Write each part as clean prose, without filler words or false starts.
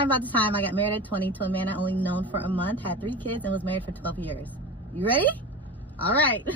about the time I got married at 20 to a man I only known for a month, had 3 kids, and was married for 12 years. You ready? All right.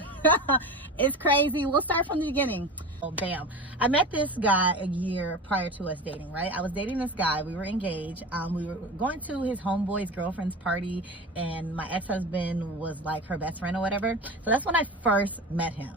It's crazy. We'll start from the beginning. Oh, bam. I met this guy a year prior to us dating, right? I was dating this guy. We were engaged. We were going to his homeboy's girlfriend's party, and my ex-husband was like her best friend or whatever. So that's when I first met him.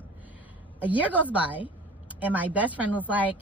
A year goes by, and my best friend was like,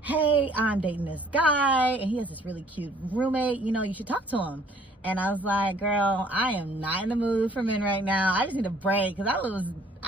hey, I'm dating this guy, and he has this really cute roommate. You know, you should talk to him. And I was like, girl, I am not in the mood for men right now. I just need a break, because I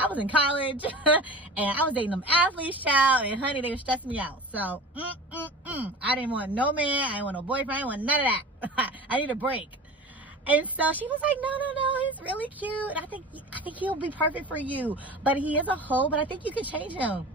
was in college and I was dating them athletes, child, and honey, they were stressing me out. So I didn't want no man, I didn't want no boyfriend, I didn't want none of that. I need a break. And so she was like, no, he's really cute. I think he'll be perfect for you, but he is a hoe, but I think you can change him.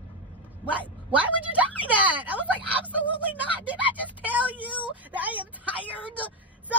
Why would you tell me that? I was like, absolutely not. Did I just tell you that I am tired? So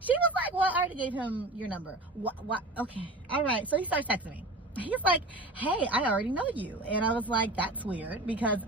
she was like, well, I already gave him your number. What? Okay, all right. So he starts texting me. He's like, hey, I already know you. And I was like, that's weird, because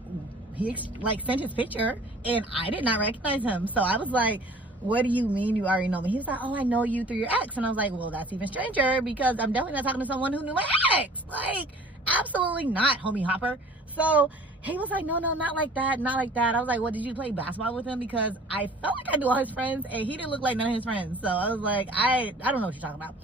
he like sent his picture and I did not recognize him. So I was like, what do you mean you already know me? He was like, oh, I know you through your ex. And I was like, well, that's even stranger, because I'm definitely not talking to someone who knew my ex. Like, absolutely not, homie hopper. So he was like, no, not like that, not like that. I was like, well, did you play basketball with him? Because I felt like I knew all his friends, and he didn't look like none of his friends. So I was like, I don't know what you're talking about.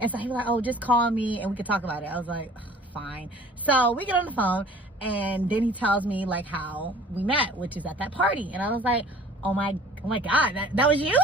And so he was like, oh, just call me and we could talk about it. I was like, fine. So we get on the phone, and then he tells me like how we met, which is at that party. And I was like, oh my God, that was you?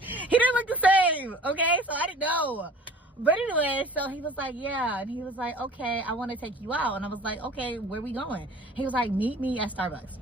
He didn't look the same, okay? So I didn't know. But anyway, so he was like, yeah. And he was like, okay, I want to take you out. And I was like, okay, where we going? He was like, meet me at Starbucks.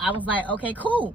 I was like, okay, cool.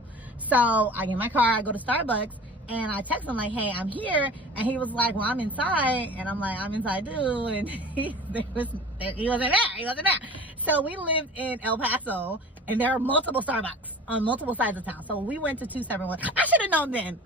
So I get in my car, I go to Starbucks, and I text him like, hey, I'm here. And he was like, well, I'm inside. And I'm like, I'm inside too. And he wasn't there. So we lived in El Paso, and there are multiple Starbucks on multiple sides of town. So we went to 2 separate ones. I should have known then.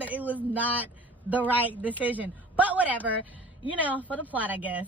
That it was not the right decision. But whatever, you know, for the plot, I guess.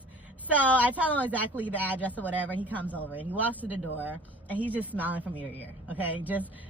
So I tell him exactly the address or whatever. He comes over, he walks through the door, and he's just smiling from ear to ear, okay?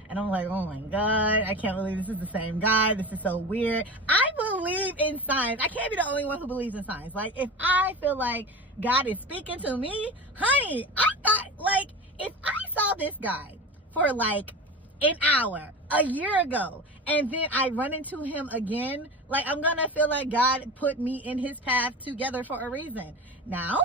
And I'm like, oh my God, I can't believe this is the same guy. This is so weird. I believe in signs. I can't be the only one who believes in signs. Like, if I feel like God is speaking to me, honey, I thought, like, if I saw this guy for like an hour a year ago, and then I run into him again, like, I'm gonna feel like God put me in his path together for a reason. Now,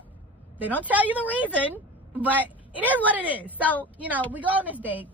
they don't tell you the reason, but it is what it is. So, you know, we go on this date,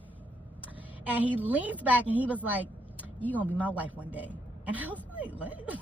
and he leans back and he was like, you gonna be my wife one day. And I was like, what?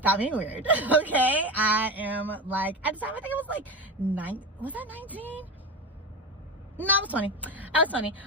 Stop being weird, okay? I am like, at the time, I think it was like 19. No, I was 20.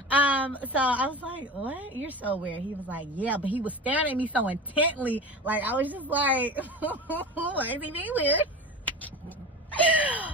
So I was like, what? You're so weird. He was like, yeah, but he was staring at me so intently. Like, I was just like, why is he being weird?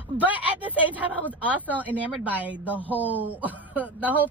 But at the same time, I was also enamored by the whole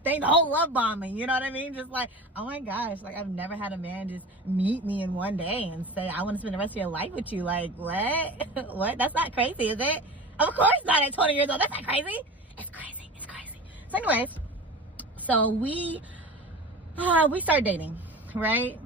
thing, the whole love bombing. You know what I mean? Just like, oh my gosh, like, I've never had a man just meet me in one day and say, I want to spend the rest of your life with you. Like, what? What? That's not crazy, is it? Of course not at 20 years old. That's not crazy. It's crazy. So anyways, so we start dating, right?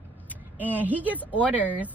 And he gets orders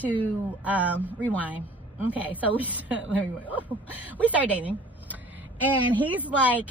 to rewind. Okay, so we start dating, and he's like,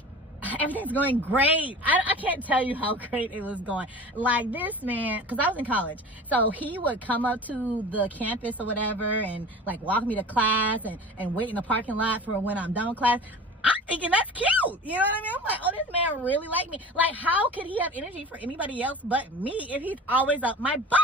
everything's going great. I can't tell you how great it was going. Like, this man, because I was in college, so he would come up to the campus or whatever and like walk me to class and wait in the parking lot for when I'm done with class. I'm thinking that's cute. You know what I mean? I'm like, oh, this man really liked me. Like, how could he have energy for anybody else but me if he's always up my butt?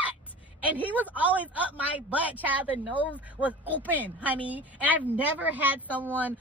And he was always up my butt, child. The nose was open, honey. And I've never had someone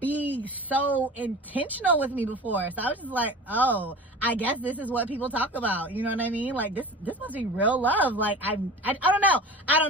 be so intentional with me before. So I was just like, oh, I guess this is what people talk about. You know what I mean? Like, this must be real love. Like, I don't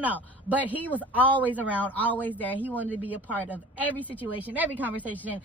know. But he was always around, always there. He wanted to be a part of every situation, every conversation.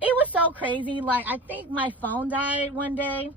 It was so crazy. Like, I think my phone died one day,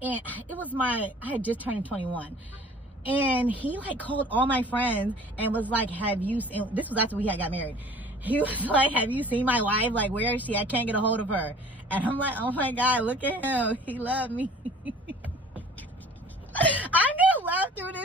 and I had just turned 21. And he like called all my friends and was like, have you seen, this was after we had got married. He was like, have you seen my wife? Like, where is she? I can't get a hold of her. And I'm like, oh my God, look at him. He loved me.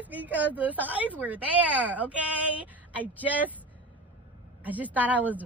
this because the signs were there, okay? I just thought I was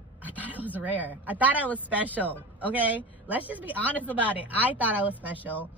rare. I thought I was special, okay? Let's just be honest about it. I thought I was special.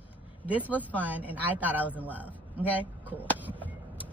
This was fun, and I thought I was in love, okay? Cool.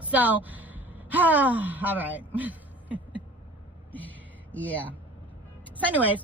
So, all right. Yeah. So anyways,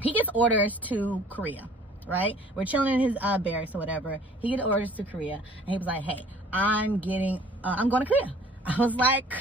he gets orders to Korea, right? We're chilling in his barracks or whatever. He gets orders to Korea, and he was like, hey, I'm going to Korea. I was like,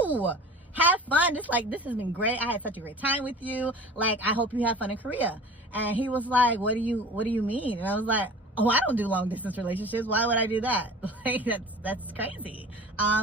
cool. Have fun. This has been great. I had such a great time with you. Like, I hope you have fun in Korea. And he was like, what do you mean? And I was like, oh, I don't do long distance relationships. Why would I do that? Like, that's crazy.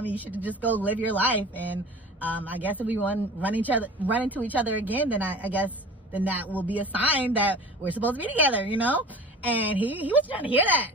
You should just go live your life. And I guess if we run into each other again, then I guess then that will be a sign that we're supposed to be together, you know? And he was trying to hear that.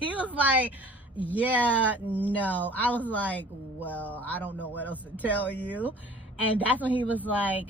He was like, yeah, no. I was like, well, I don't know what else to tell you. And that's when he was like,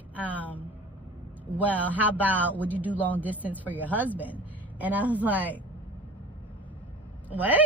well, how about, would you do long distance for your husband? And I was like, what?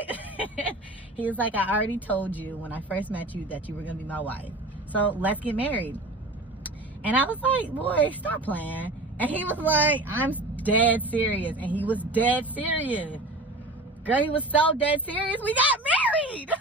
He was like, I already told you when I first met you that you were gonna be my wife, so let's get married. And I was like, boy, stop playing. And he was like, I'm dead serious. And he was dead serious. Girl, he was so dead serious, we got married.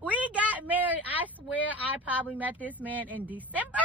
We got married. I swear I probably met this man in December.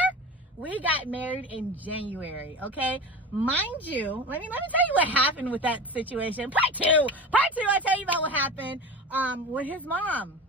We got married in January, okay? Mind you, let me tell you what happened with that situation. Part two, I'll tell you about what happened with his mom.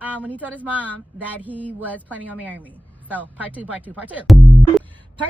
When he told his mom that he was planning on marrying me. So, part two. Part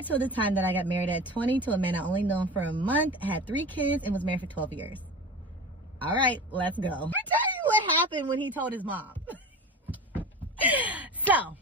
two of the time that I got married at 20 to a man I only known for a month, had 3 kids, and was married for 12 years. All right, let's go. I'll tell you what happened when he told his mom. So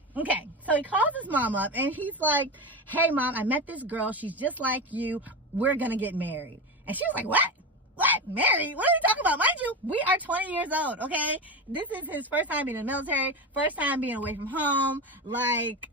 he calls his mom up, and he's like, hey, mom, I met this girl. She's just like you. We're going to get married. And she was like, what? What? Married? What are we talking about? Mind you, we are 20 years old, okay? This is his first time being in the military, first time being away from home. Like,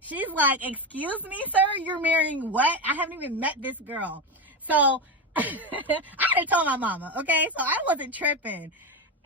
she's like, excuse me, sir? You're marrying what? I haven't even met this girl. So I had to tell my mama, okay? So I wasn't tripping.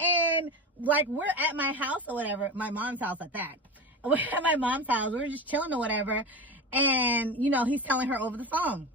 And like, we're at my house or whatever, my mom's house at that. We're at my mom's house. We were just chilling or whatever. And, you know, he's telling her over the phone.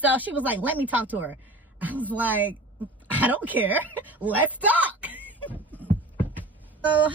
So she was like, let me talk to her. I was like, I don't care. Let's talk. So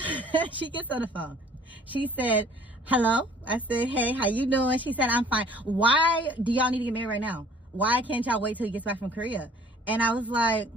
she gets on the phone. She said, hello. I said, hey, how you doing? She said, I'm fine. Why do y'all need to get married right now? Why can't y'all wait till he gets back from Korea? And I was like,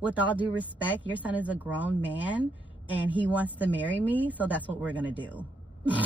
with all due respect, your son is a grown man and he wants to marry me, so that's what we're gonna do. Girl,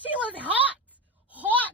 she was hot,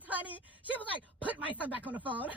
honey. She was like, put my son back on the phone.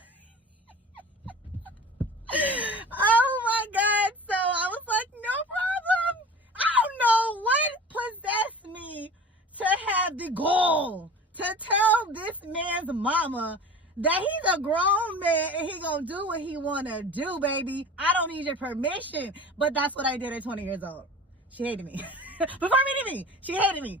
Oh my God. So I was like, no problem. I don't know what possessed me to have the goal to tell this man's mama that he's a grown man and he gonna do what he wanna do, baby. I don't need your permission. But that's what I did at 20 years old. She hated me. Before meeting me, she hated me.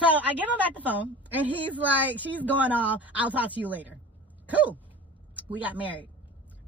So I give him back the phone and he's like, she's going off, I'll talk to you later. Cool. We got married,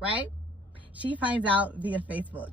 right? She finds out via Facebook.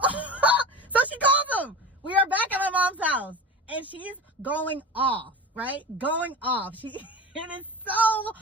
So she calls him. We are back at my mom's house and she's going off, right? Going off. It is so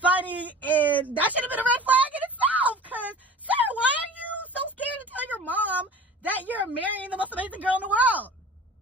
funny, and that should have been a red flag in itself. Because, sir, why are you so scared to tell your mom that you're marrying the most amazing girl in the world?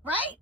Right?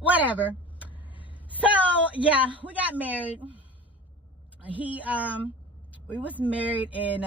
Whatever. So yeah, we got married. We was married in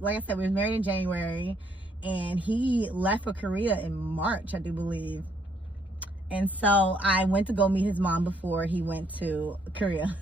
like I said, we was married in January, and he left for Korea in March, I do believe. And so I went to go meet his mom before he went to Korea.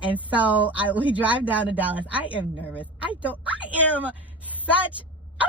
And so we drive down to Dallas. I am nervous. I'm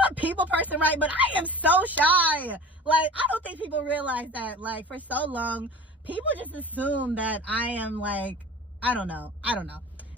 a people person, right? But I am so shy. Like, I don't think people realize that, like, for so long, people just assume that I am, like, I don't know.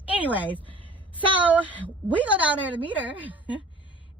Anyways, so we go down there to meet her.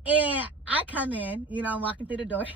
And I come in, you know, I'm walking through the door.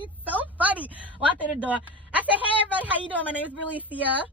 It's so funny. Walk through the door. I said, hey, everybody, how you doing? My name is Berlicia.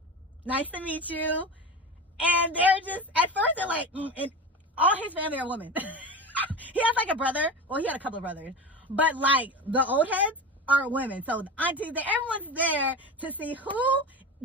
Nice to meet you. And they're just, at first, they're like, and all his his family are women. He has like a brother. Well, he had a couple of brothers. But like the old heads are women. So the aunties, everyone's there to see who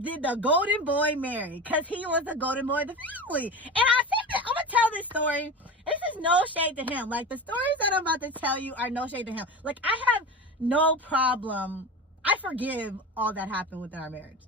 did the golden boy marry. Because he was the golden boy of the family. And I think that I'm going to tell this story. This is no shade to him. Like the stories that I'm about to tell you are no shade to him. Like I have no problem. I forgive all that happened within our marriage.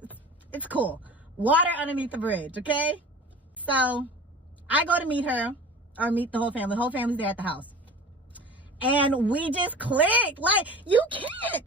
It's cool. Water underneath the bridge, okay? So I go to meet her, or meet the whole family. The whole family's there at the house. And we just clicked. Like, you can't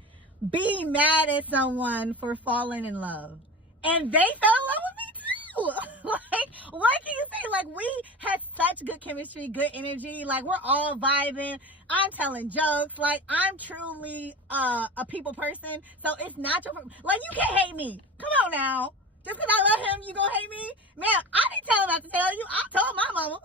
be mad at someone for falling in love. And they fell in love with me too. Like, what can you say? Like, we had such good chemistry, good energy. Like, we're all vibing. I'm telling jokes. Like, I'm truly a people person. So it's natural. Like, you can't hate me. Come on now. Just because I love him, you gonna hate me? Man, I didn't tell him not to tell you. I told my mama.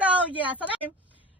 So, yeah. So that, and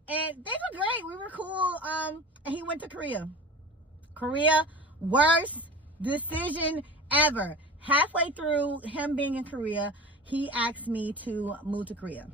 they were great. We were cool. And he went to Korea. Korea, worst decision ever. Halfway through him being in Korea, he asked me to move to Korea.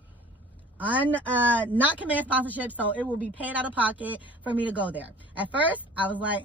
Not command sponsorship, so it will be paid out of pocket for me to go there. At first, I was like,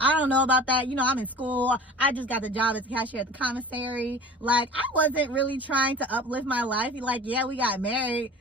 I don't know about that. You know, I'm in school. I just got the job as a cashier at the commissary. Like, I wasn't really trying to uplift my life. Like, yeah, we got married,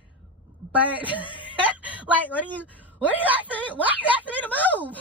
but like, what are you asking me? Why are you asking me to move?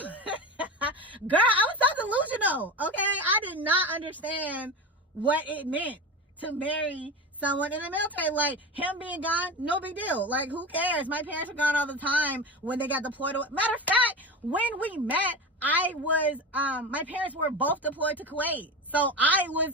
Girl, I was so delusional, okay? I did not understand what it meant to marry someone in the military. Like, him being gone, no big deal. Like, who cares? My parents were gone all the time when they got deployed. Matter of fact, when we met, my parents were both deployed to Kuwait. So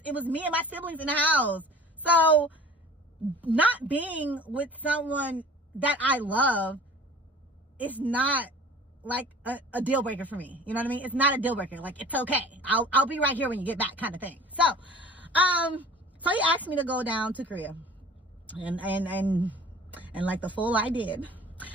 it was me and my siblings in the house. So not being with someone that I love is not like a deal breaker for me. You know what I mean? It's not a deal breaker. Like, it's okay. I'll be right here when you get back, kind of thing. So he asked me to go down to Korea, and like the fool I did.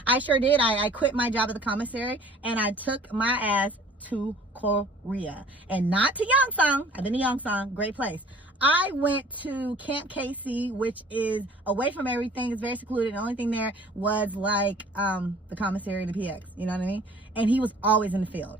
I sure did. I quit my job at the commissary and I took my ass to Korea, and not to Yongsan. I've been to Yongsan, great place. I went to Camp KC, which is away from everything. It's very secluded. The only thing there was like the commissary, the PX. You know what I mean? And he was always in the field.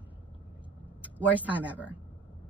Worst time ever.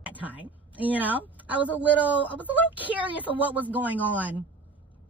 That time, you know, I was a little curious of what was going on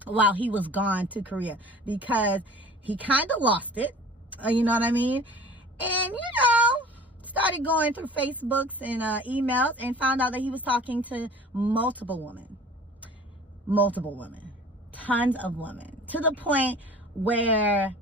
while he was gone to Korea, because he kind of lost it. You know what I mean? And, you know, started going through Facebooks and emails and found out that he was talking to multiple women, tons of women, to the point where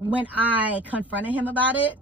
when I confronted him about it,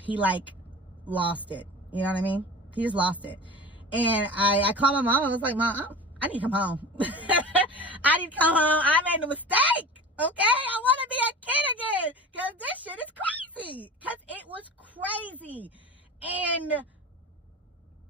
he like lost it. You know what I mean? He just lost it. And I called my mom. I was like, Mom, I need to come home. I need to come home. I made a mistake. Okay, I want to be a kid again, because this shit is crazy. Because it was crazy. And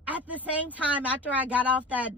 at the same time, after I got off that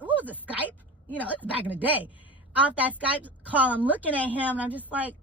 what was it, Skype? You know, it was back in the day. Off that Skype call, I'm looking at him, and I'm just like,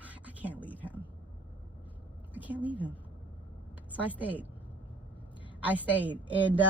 I can't leave him. I can't leave him. So I stayed. And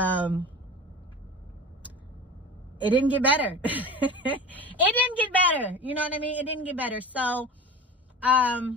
it didn't get better. It didn't get better. You know what I mean? It didn't get better. So, I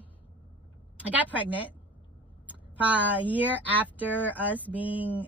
got pregnant. A year after us being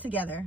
together,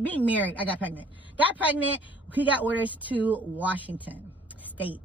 being married, I got pregnant. He got orders to Washington State.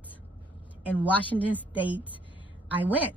In Washington State, I went.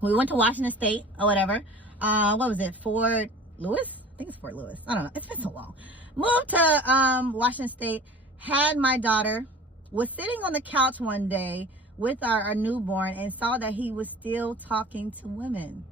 We went to Washington State or whatever. What was it? Fort Lewis? I think it's Fort Lewis. I don't know. It's been so long. Moved to Washington State, had my daughter, was sitting on the couch one day with our newborn, and saw that he was still talking to women.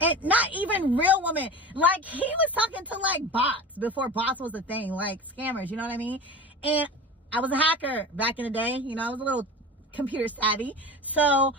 And not even real women. Like, he was talking to like bots before bots was a thing, like scammers, you know what I mean? And I was a hacker back in the day, you know, I was a little computer savvy. So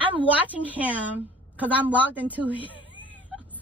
I'm watching him because I'm logged into his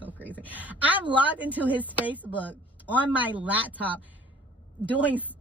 so crazy. I'm logged into his Facebook on my laptop,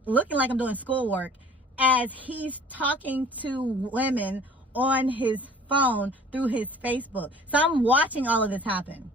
looking like I'm doing schoolwork, as he's talking to women on his phone through his Facebook. So I'm watching all of this happen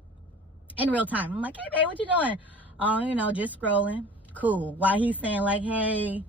in real time. I'm like, hey babe, what you doing? Oh, you know, just scrolling. Cool. While he's saying like, hey,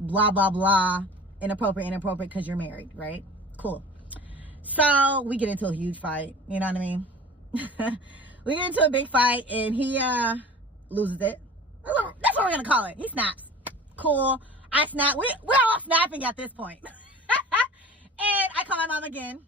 blah blah blah, inappropriate because you're married, right? Cool. So we get into a huge fight, you know what I mean? We get into a big fight and he loses it. That's what we're gonna call it. He snaps. Cool. I snap. We're all snapping at this point. And I call my mom again.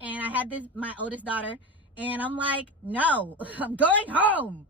And I had my oldest daughter. And I'm like, no, I'm going home.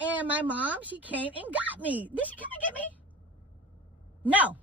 And my mom, she came and got me. Did she come and get me? No.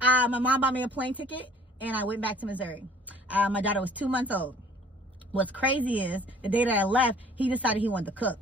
My mom bought me a plane ticket and I went back to Missouri. My daughter was 2 months old. What's crazy is the day that I left, he decided he wanted to cook.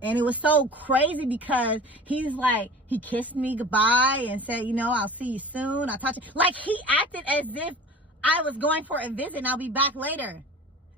And it was so crazy because he's like, he kissed me goodbye and said, you know, I'll see you soon. I'll talk to you. Like he acted as if I was going for a visit and I'll be back later.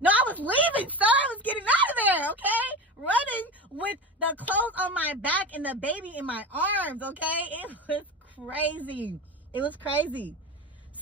No, I was leaving, sir. I was getting out of there, okay? Running with the clothes on my back and the baby in my arms, okay? It was crazy. It was crazy.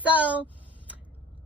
So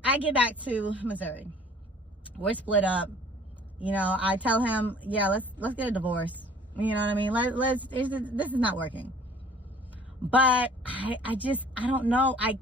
I get back to Missouri. We're split up. You know, I tell him, yeah, let's get a divorce. You know what I mean? This is not working. But I don't know. I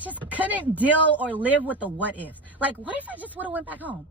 just couldn't deal or live with the what if. Like, what if I just would have went back home?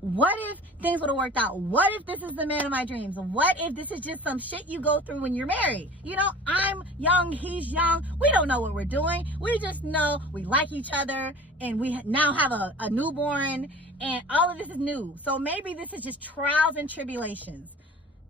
What if things would have worked out? What if this is the man of my dreams? What if this is just some shit you go through when you're married? You know, I'm young, he's young. We don't know what we're doing. We just know we like each other and we now have a newborn and all of this is new. So maybe this is just trials and tribulations.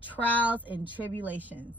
Trials and tribulations.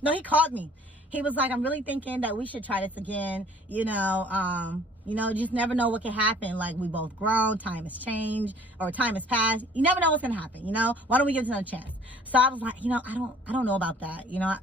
No, he called me. He was like, I'm really thinking that we should try this again. You know, just never know what can happen. Like, we both grown, time has changed, or time has passed. You never know what's gonna happen, you know? Why don't we give this another chance? So I was like, you know, I don't know about that. You know,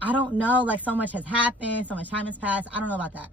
I don't know. Like, so much has happened, so much time has passed. I don't know about that.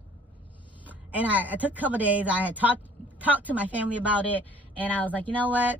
And I took a couple of days. I had talked to my family about it, and I was like, you know what?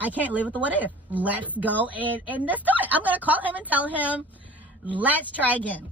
I can't live with the what if. Let's go and let's do it. I'm gonna call him and tell him, let's try again.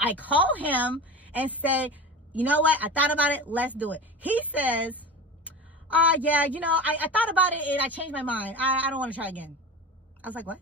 I call him and say, you know what? I thought about it. Let's do it. He says, yeah, you know, I thought about it and I changed my mind. I don't want to try again. I was like, what?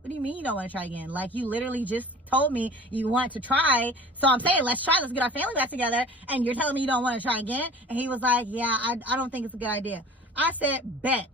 What do you mean you don't want to try again? Like, you literally just told me you want to try. So I'm saying, let's try. Let's get our family back together. And you're telling me you don't want to try again? And he was like, yeah, I don't think it's a good idea. I said, bet.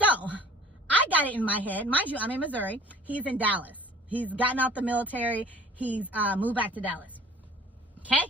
So I got it in my head. Mind you, I'm in Missouri. He's in Dallas. He's gotten out the military. He's moved back to Dallas. Okay?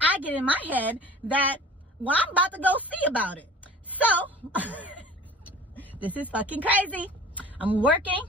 I get in my head that, well, I'm about to go see about it. So, this is fucking crazy. I'm working.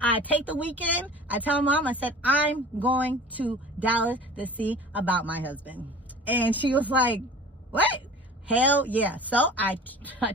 I take the weekend. I tell mom, I said, I'm going to Dallas to see about my husband. And she was like, what? Hell yeah. So I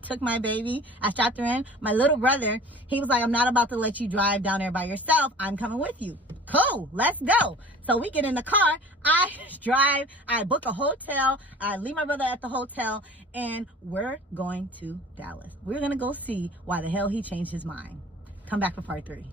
took my baby. I strapped her in. My little brother, he was like, I'm not about to let you drive down there by yourself. I'm coming with you. Cool. Let's go. So we get in the car. I drive. I book a hotel. I leave my brother at the hotel. And we're going to Dallas. We're going to go see why the hell he changed his mind. Come back for part 3.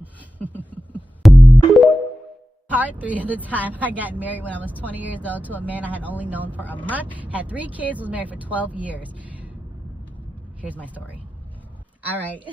Part 3 of the time I got married when I was 20 years old to a man I had only known for a month, had 3 kids, was married for 12 years. Here's my story. All right.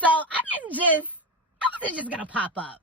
So I wasn't just gonna pop up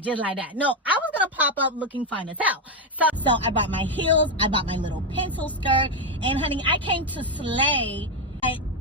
just like that. No, I was gonna pop up looking fine as hell. So I bought my heels, I bought my little pencil skirt, and honey, I came to slay.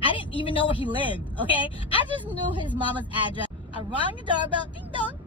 I didn't even know where he lived, okay? I just knew his mama's address. I rang the doorbell, ding dong.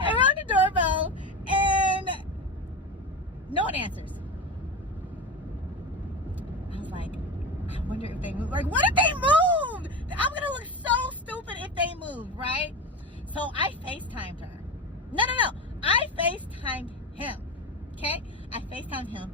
I rang the doorbell and no one answers. I was like, I wonder if they moved. Like, what if they moved? I'm gonna look so stupid if they moved, right? So I FaceTimed her. No. I FaceTimed him. Okay? I FaceTimed him.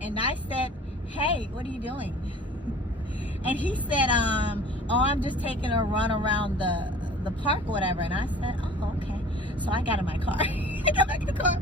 And I said, hey, what are you doing? And he said, oh, I'm just taking a run around the park or whatever. And I said, oh, okay. So I got in my car. I got back in the car.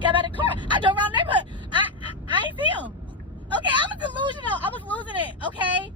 Got back in the car. I drove around the neighborhood. I didn't see him. Okay, I was delusional. I was losing it, okay?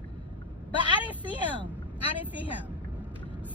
But I didn't see him.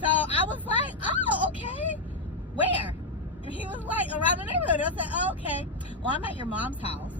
So I was like, oh, okay. Where? And he was like, around the neighborhood. I said, oh, okay. Well, I'm at your mom's house.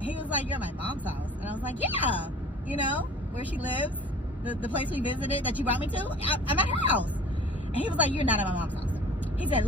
And he was like, you're at my mom's house. And I was like, yeah. You know, where she lives. the place we visited that you brought me to? I'm at her house. And he was like, you're not at my mom's house. He said,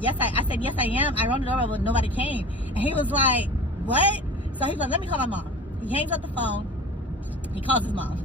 yes, I said, yes, I am. I rang the doorbell, but nobody came. And he was like, what? So he's like, let me call my mom. He hangs up the phone. He calls his mom.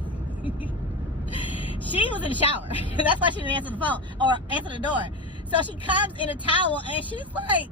She was in the shower. That's why she didn't answer the phone or answer the door. So she comes in a towel and she's like,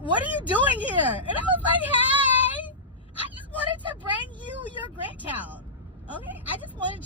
what are you doing here? And I was like, hey, I just wanted to bring you your grandchild. Okay? I just wanted,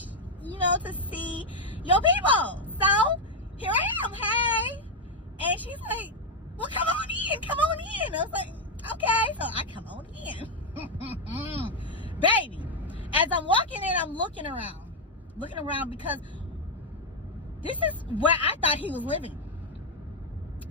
to see your people. So here I am. Hey. And she's like, well, come on in. I was like, okay. So I come on in. Baby, as I'm walking in, I'm looking around because this is where I thought he was living.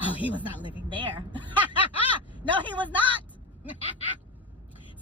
Oh, he was not living there. No, he was not.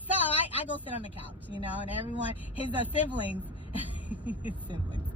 So I go sit on the couch, and everyone, his siblings,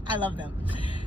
I love them.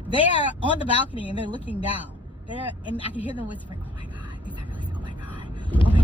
They are on the balcony and they're looking down. And I can hear them whispering, oh my God, is that really, oh my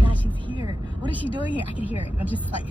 God, she's here. What is she doing here? I can hear it. I'm just like,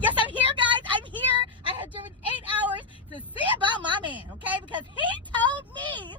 yes, I'm here, guys. I'm here. I have driven 8 hours to see about my man, okay? Because he told me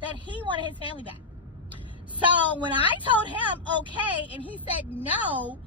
that he wanted his family back. So when I told him, okay, and he said no,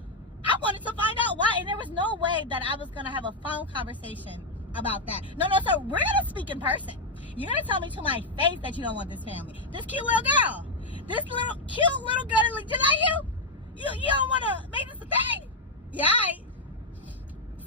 I wanted to find out why. And there was no way that I was going to have a phone conversation about that. No, so we're going to speak in person. You're going to tell me to my face that you don't want this family. This cute little girl. This cute little girl that looks just like you. You don't want to make this a thing? Yeah,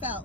So,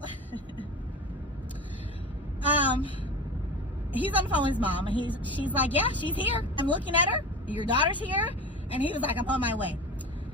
he's on the phone with his mom, and she's like, yeah, she's here. I'm looking at her. Your daughter's here. And he was like, I'm on my way.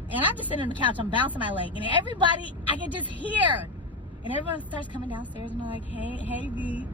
And I'm just sitting on the couch. I'm bouncing my leg. And everybody, I can just hear. And everyone starts coming downstairs, and they're like, hey, V.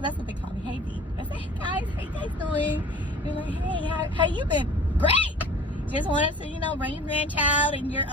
That's what they call me, hey, V. I say, hey, guys, how you guys doing? They're like, hey, how you been? Great. Just wanted to, bring your grandchild and your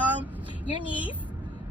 niece.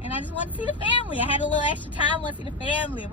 And I just want to see the family. I had a little extra time. I want to see the family.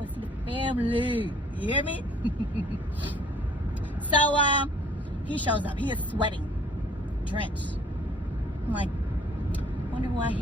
You hear me? So, he shows up. He is sweating, drenched. I'm like, wonder why.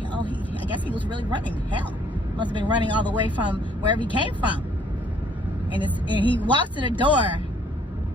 I guess he was really running. Hell, must have been running all the way from wherever he came from. And he walks to the door,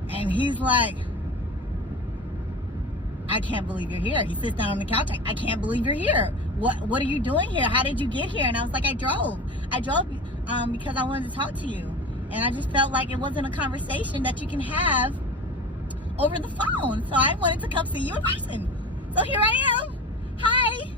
and he's like, I can't believe you're here. He sits down on the couch. I can't believe you're here. What are you doing here? How did you get here? And I was like, I drove because I wanted to talk to you. And I just felt like it wasn't a conversation that you can have over the phone. So I wanted to come see you in person. So here I am. Hi.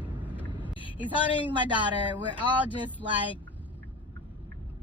He's holding my daughter. We're all just like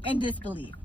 in disbelief.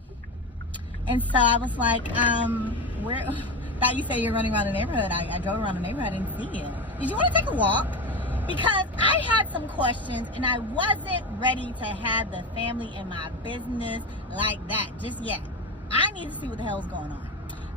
And so I was like, where? Thought you said you're running around the neighborhood. I drove around the neighborhood. I didn't see you. Did you want to take a walk? Because I had some questions and I wasn't ready to have the family in my business like that just yet. I need to see what the hell's going on.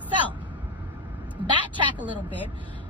So, backtrack a little bit.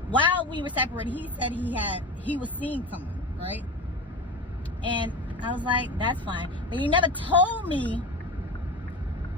While we were separated, he said he was seeing someone, right? And I was like, that's fine. But he never told me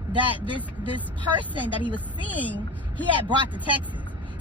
that this person that he was seeing, he had brought to Texas.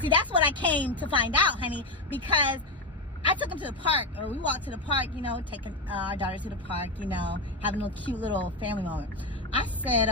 See, that's what I came to find out, honey, because I took him to the park, or we walked to the park, taking our daughter to the park, having a cute little family moment. I said,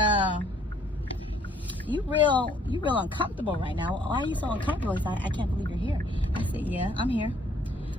you real uncomfortable right now. Why are you so uncomfortable? He's like, I can't believe you're here. I said, yeah, I'm here.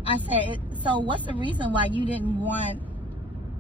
I said, so what's the reason why you didn't want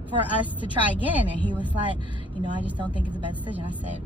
for us to try again? And he was like, I just don't think it's a bad decision. I said,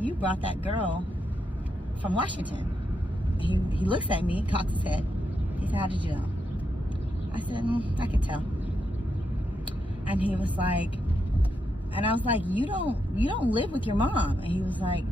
you brought that girl from Washington. He looks at me, cocks his head. He said, how did you know? I said, I could tell. And he was like, and I was like, you don't live with your mom. And he was like,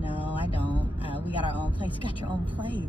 no, I don't. We got our own place. You got your own place.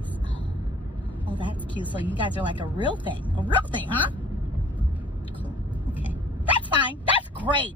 Oh, that's cute. So you guys are like a real thing, huh? Cool. Okay. That's fine. That's great.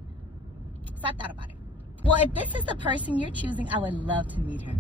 So I thought about it. Well, if this is the person you're choosing, I would love to meet her.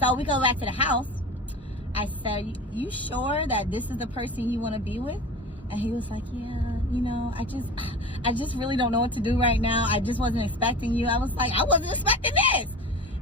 So we go back to the house. I said, you sure that this is the person you want to be with? And he was like, yeah, I just really don't know what to do right now. I just wasn't expecting you. I was like, I wasn't expecting this.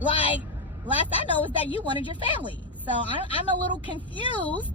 Like, last I know is that you wanted your family. So I'm a little confused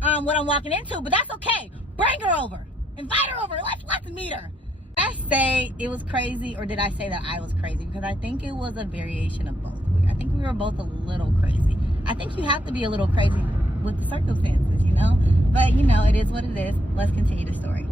what I'm walking into, but that's okay. Bring her over. Invite her over. Let's meet her. Did I say it was crazy, or did I say that I was crazy? Because I think it was a variation of both. I think we were both a little crazy. I think you have to be a little crazy with the circumstances, you know? But, you know, it is what it is. Let's continue the story.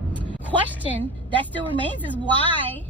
Question that still remains is why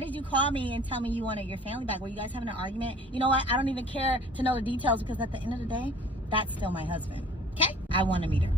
did you call me and tell me you wanted your family back? Were you guys having an argument? You know what? I don't even care to know the details, because at the end of the day, that's still my husband. Okay? I want to meet her.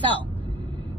So,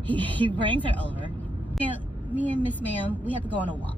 he brings her over. Me and Miss Ma'am, we have to go on a walk,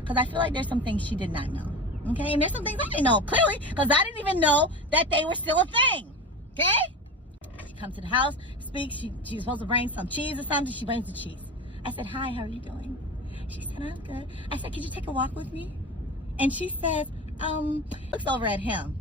because I feel like there's some things she did not know. Okay? And there's some things I didn't know, clearly, because I didn't even know that they were still a thing. Okay? She comes to the house, speaks. She was supposed to bring some cheese or something. She brings the cheese. I said, hi, how are you doing? She said, I'm good. I said, could you take a walk with me? And she says, looks over at him.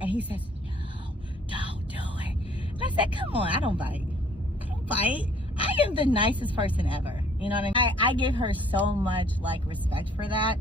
And he says, no, don't do it. And I said, come on, I don't bite. I am the nicest person ever. You know what I mean? I give her so much, like, respect for that.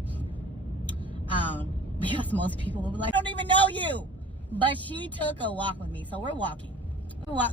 Because most people will be like, I don't even know you. But she took a walk with me. So we're walking.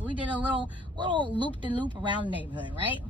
We did a little loop-de-loop around the neighborhood, right?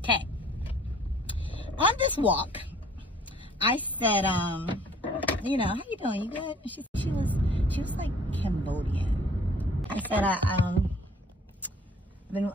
Okay. On this walk, I said, you know, how you doing? You good? She was like Cambodian. I said,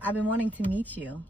I've been wanting to meet you.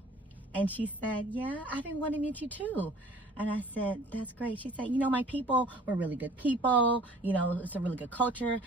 And she said, yeah, I've been wanting to meet you too. And I said, that's great. She said, you know, my people were really good people. You know, it's a really good culture.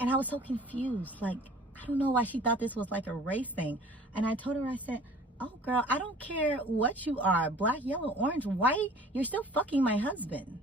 And I was so confused. Like, I don't know why she thought this was like a race thing. And I told her, I said, oh, girl, I don't care what you are, black, yellow, orange, white, you're still fucking my husband.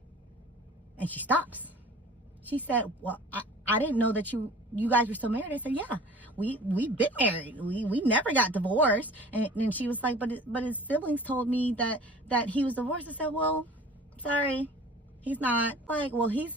And she stops. She said, well, I didn't know that you guys were still married. I said, yeah, we've been married. We never got divorced. And she was like, but his siblings told me that he was divorced. I said, well, sorry, he's not. Like, well, he's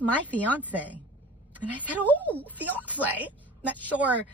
my fiance. And I said, oh, fiance? Not sure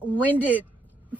when did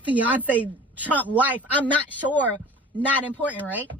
fiance trump wife. I'm not sure. Not important, right?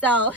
So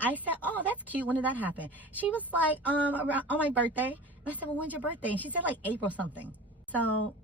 I said, oh, that's cute. When did that happen? She was like, around on my birthday. And I said, well, when's your birthday? And she said like April something. So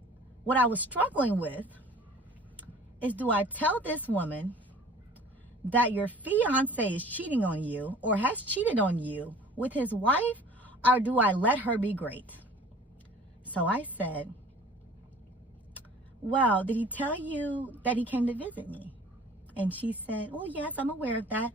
what I was struggling with is, do I tell this woman that your fiance is cheating on you or has cheated on you with his wife, or do I let her be great? So I said, well, did he tell you that he came to visit me? And she said, well, yes, I'm aware of that.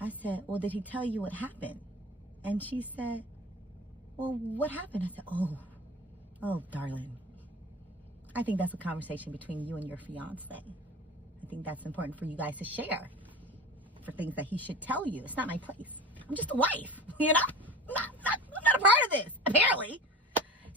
I said, well, did he tell you what happened? And she said, well, what happened? I said, oh, darling, I think that's a conversation between you and your fiance. I think that's important for you guys to share, for things that he should tell you. It's not my place. I'm just a wife, you know? I'm not a part of this, apparently.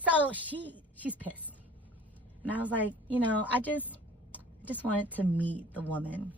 So she's pissed. And I was like, you know, I just wanted to meet the woman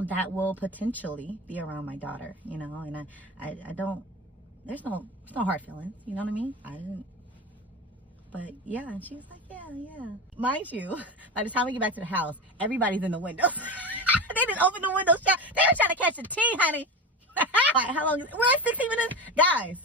that will potentially be around my daughter, you know, and I don't, there's no hard feelings, you know what I mean? I didn't, but yeah, and she was like, yeah. Mind you, by the time we get back to the house, everybody's in the window. They didn't open the window shut. They were trying to catch a tea, honey. Right, how long is it? We're at 16 minutes. Guys,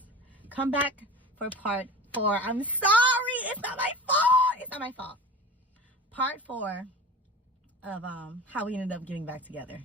come back for part 4. I'm sorry. It's not my fault. Part 4 of how we ended up getting back together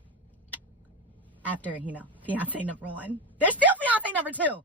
after, you know, fiance number 1. There's still fiance number 2.